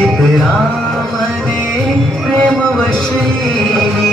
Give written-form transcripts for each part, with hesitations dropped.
चितरामने प्रेमवशेनी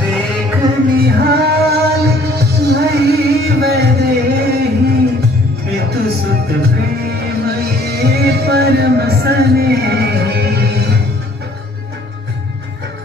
देख निहाल भई वैदेही पितु सुत प्रेम ये परम स्नेही।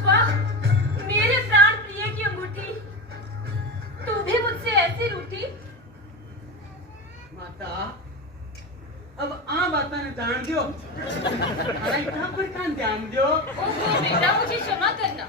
वाह, मेरे प्राण प्रिय की अंगूठी, तू भी मुझसे ऐसी रूठी। माता अब आ बाता ने ध्यान दियो, अरे कहाँ पर कान ध्यान दियो। ओहो बेटा, मुझे क्षमा करना,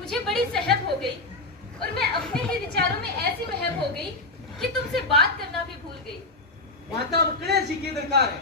मुझे बड़ी सहम हो गई और मैं अपने ही विचारों में ऐसी महव हो गई कि तुमसे बात करना भी भूल गई। माता अब कड़े सीखे दरकार है,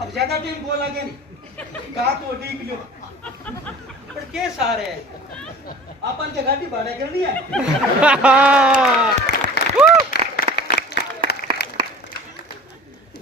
अब ज्यादा टाइम बोला गया नहीं, कहा तो ठीक लियो। पर के सारे है, अपन के गाड़ी भाड़े करनी है।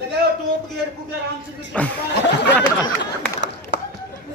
लगाओ टोप गियर पुगे आराम से।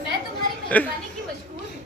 मैं तुम्हारी मेहरबानी की मशहूर हूँ,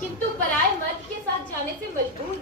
किंतु पराये मर्द के साथ जाने से मजबूर हूँ।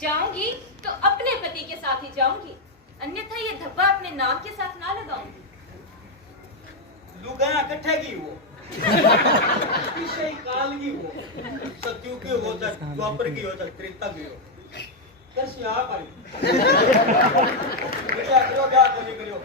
जाऊंगी तो अपने पति के साथ ही जाऊंगी, अन्यथा ये धब्बा अपने नाम के साथ ना लगाऊंगी। लुगाया इकट्ठे की हो, विषय काल की हो, सत्यु की हो, द्वापर की हो, त्रेता की हो। कैसी आप आई? बेटा करो क्या जल्दी करो।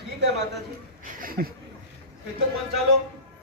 ठीक है माता जी, फिर तो कौन चालो,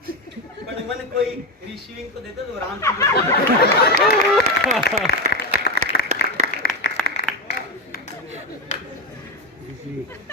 पर मन कोई रिसीविंग तो देते तो आराम से।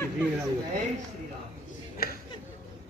जय श्री राम।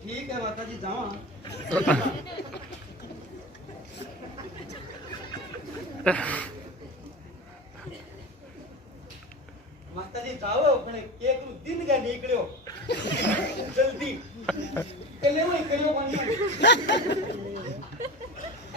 ठीक है माता जी जाओ। माता जी जाओ, अपने केक नु दिन का निकलियो जल्दी कले वही करियो बनी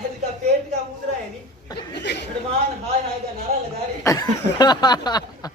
इसका पेट का मुद्रा है नी हनुमान हाय हाय का नारा लगा रहे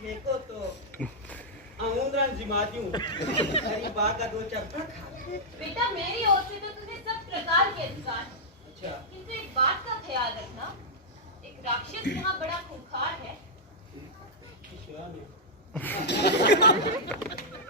देखो तो आमुद्रन जिमाती हूँ हरी बा का दो चक्कर। बेटा मेरी ओर से तो तुम्हें सब प्रकार के अधिकार हैं। अच्छा किंतु एक बात का ख्याल रखना, एक राक्षस यहाँ बड़ा खूंखार है।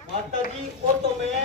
माता जी और तो मैं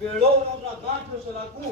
पेड़ों में अपना गांठ में सलाकू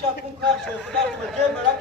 सब खूंखार सोचता मुझे बड़ा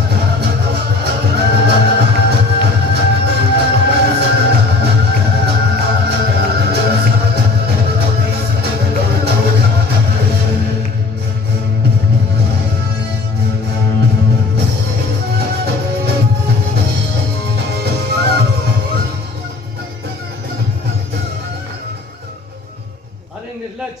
नीरज,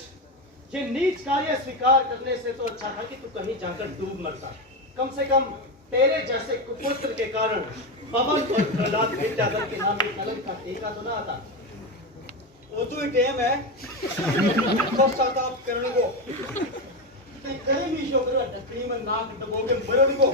ये नीच कार्य स्वीकार करने से तो अच्छा था कि तू कहीं जाकर डूब मरता। कम से कम तेरे जैसे कुपुत्र के कारण पवन और प्रहलाद विद्याधर के नाम में कलंक का टीका तो ना आता। वो तो ही टेम है तो साथ आप करने को ते कहीं भी शो करो डकरी में नाक डबोगे मरने को।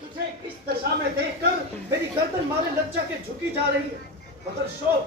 तुझे इस दशा में देखकर मेरी गर्दन मारे लज्जा के झुकी जा रही है, मगर शोक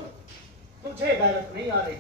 तुझे गैरत नहीं आ रही।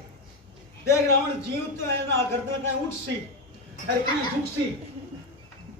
देख रावण जीव तो है ना गर्दन का उठ सी अरे कहीं झुक सी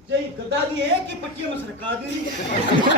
जय गदा की एक ही पट्टी में सरका दी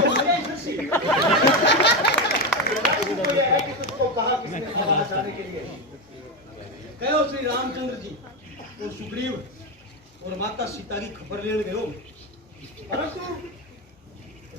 मरे सी तो ये है कि तुझको कहा किसने बाहर जाने के लिए? कहो श्री रामचंद्र जी और सुग्रीव और माता सीता की खबर लेने गयो। परंतु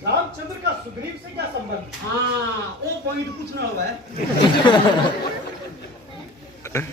रामचंद्र का सुग्रीव से क्या संबंध? हाँ वो पॉइंट पूछना हुआ है।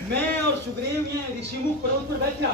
मैं और सुग्रीव ये ऋषिमुख पर्वत पर बैठा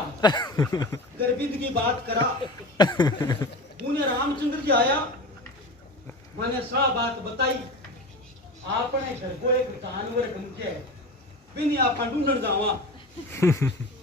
गर्भित की बात करा मुझे रामचंद्र जी आया मैंने सब बात बताई आपने घर को एक जानवर बन के बिन आप ढूंढन जावा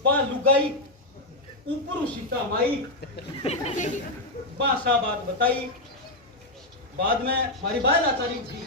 बा लुगाई ऊपर सीता माई बा सा बात बताई। बाद में हमारी बाल आचारी थी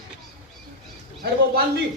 अरे वो बाली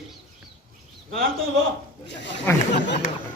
गान तो लो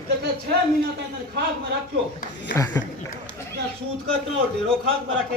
देखा 6 महीना तक खाक में रखो क्या सूद का इतना ढेरों खाक में रखे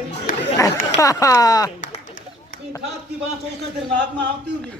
खाक की बात सोचकर तेरे नाक में आती हुई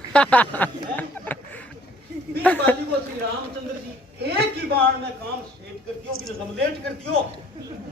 बिन बाली को श्री रामचंद्र जी एक ही बाण में काम सेट कर दियो कि कम्प्लीट कर दियो।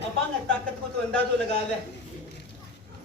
अपन ताकत को तो अंदाजो लगा ले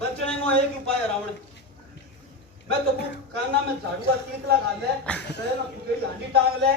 बचने को एक उपाय रावण मैं तो काना में झाड़ू का तीत लगा ले सरे में फुकेड़ी हांडी टांग ले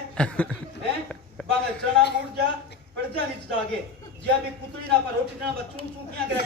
हैं बांगे चना मुड़ जा पड़ जा नीचे जागे जिया भी कुतड़ी ना पर रोटी ना बच्चों चूकियां करे।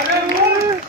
अरे मूर्ख,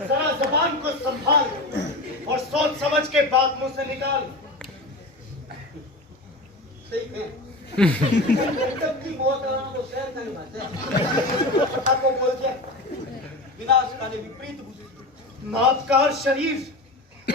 जरा जबान को संभाल और सोच समझ के बात मुंह से निकाल। सही है एकदम की बहुत तो शेयर नहीं बात आपको बोल के विनाश काले विपरीत नादकार शरीर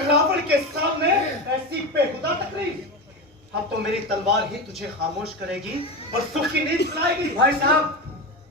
रावण के सामने ऐसी बेहुदा तकलीफ। अब तो मेरी तलवार ही तुझे खामोश करेगी और सुखी नींद सुनाएगी। भाई साहब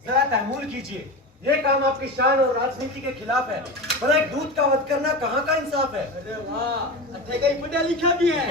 जरा तहमुल कीजिए, ये काम आपकी शान और राजनीति के खिलाफ है। भला एक दूत का वध करना कहाँ का इंसाफ है? अरे वाह अच्छे कई पढ़ा लिखा भी है।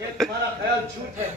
ये तुम्हारा ख्याल झूठ है,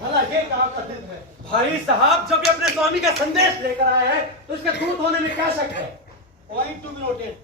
भला ये कहाँ का दिल है? भाई साहब जब ये अपने स्वामी का संदेश लेकर आया है तो इसके दूत होने में क्या शक है? Point to be noted.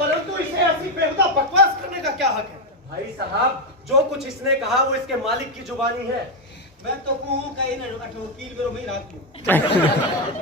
परंतु इसे ऐसी बेहुदा बकवास करने का क्या हक है? भाई साहब जो कुछ इसने कहा वो इसके मालिक की जुबानी है। मैं तो कहूँ कहीं ना वकील करो मैं रात को।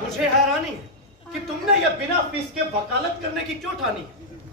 मुझे हैरानी है कि तुमने यह बिना फीस के वकालत करने की क्यों ठानी?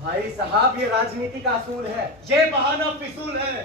भाई साहब ये राजनीति का असूल है। ये बहाना फिजूल है,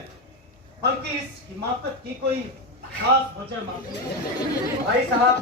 बल्कि इस हिमाकत की कोई खास वजह मालूम है। भाई साहब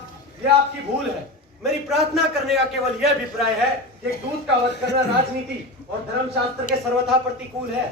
ये आपकी भूल है। मेरी प्रार्थना करने का केवल यह अभिप्राय है कि एक दूत का वध करना राजनीति और धर्मशास्त्र के सर्वथा प्रतिकूल है।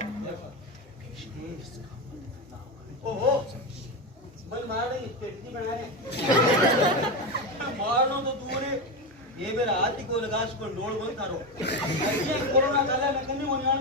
ओहो बल मार रही पेटी बना रहे मारनो तो दूर है ये मेरा हाथ ही को लगा इसको डोल बंद करो ये कोरोना काल है मैं कन्नी होने वाला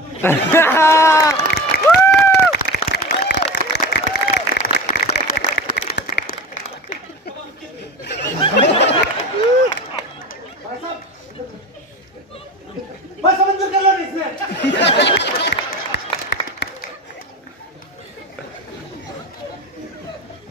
बस समझ कर लो इसने।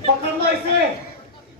पकड़ लो इसे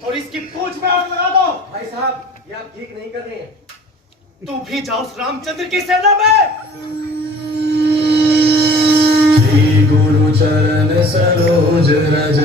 और इसकी पूंछ में आग लगा दो। भाई साहब ये आप ठीक नहीं कर रहे हैं। तू भी जा उस रामचंद्र की सेना में। श्री गुरु चरण सरोज रज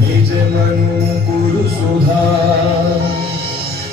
निज मनु कुरु सुधार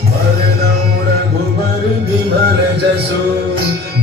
भरनौ रघुबर विमल जसु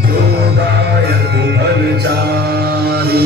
जो दायक फल चारि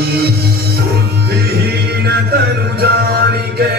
बुद्धिहीन तनु जानिके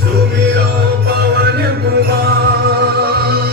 सुमिरो पवन कुमार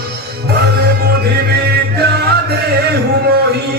बल बुद्धि विद्या देहु मोहि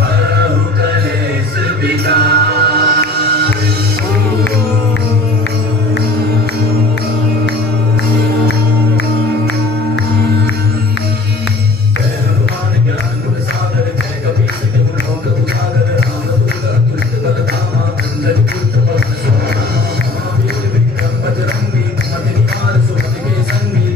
हरहु कलेश विकार। ज्ञान गुण सागर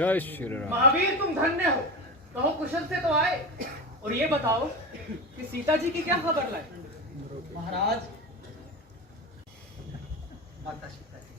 जय श्री राम। महावीर तुम धन्य हो, कहो कुशल से तो आए। और ये बताओ कि सीता जी की क्या खबर लाए? महाराज, माता सीता जी,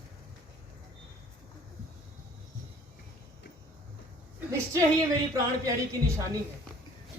निश्चय ही ये मेरी प्राण प्यारी की निशानी है।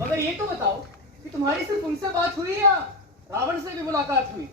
मगर ये तो बताओ कि तुम्हारी सिर्फ उनसे बात हुई या रावण से भी मुलाकात हुई?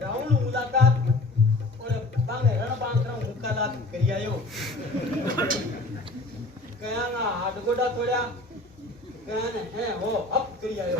रावण मुलाकात और बांगे रण बांगरा मुलाकात करी आयो। कया ना हाथ गोड़ा थोड़ा कया ने है हो अब करी आयो।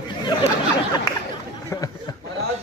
महाराज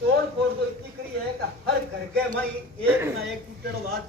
तोड़ फोड़ तो इतनी करी है कि हर घर के माई एक ना एक टूटड़ बात।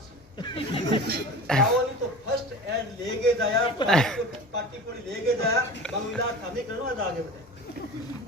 रावण तो फर्स्ट एड लेके जाया, पार्टी पूरी लेके जाया, बंगला थाने करवा आगे बढ़े।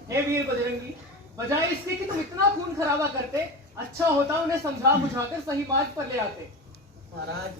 हे वीर बजरंगी, बजाय इसके कि तुम इतना खून खराबा करते, अच्छा होता उन्हें समझा बुझाकर सही बात पर ले आते। महाराज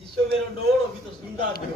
जिसो मेरो डोड़ अभी तो समझा दियो,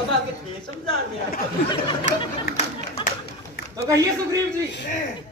अब आके थे समझा दिया। तो कहिए सुग्रीव जी,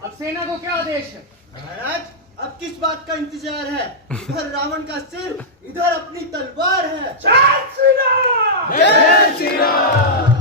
अब सेना को क्या आदेश है? महाराज अब किस बात का इंतजार है? इधर रावण का सिर, इधर अपनी तलवार है। जय श्री राम! जय श्री राम!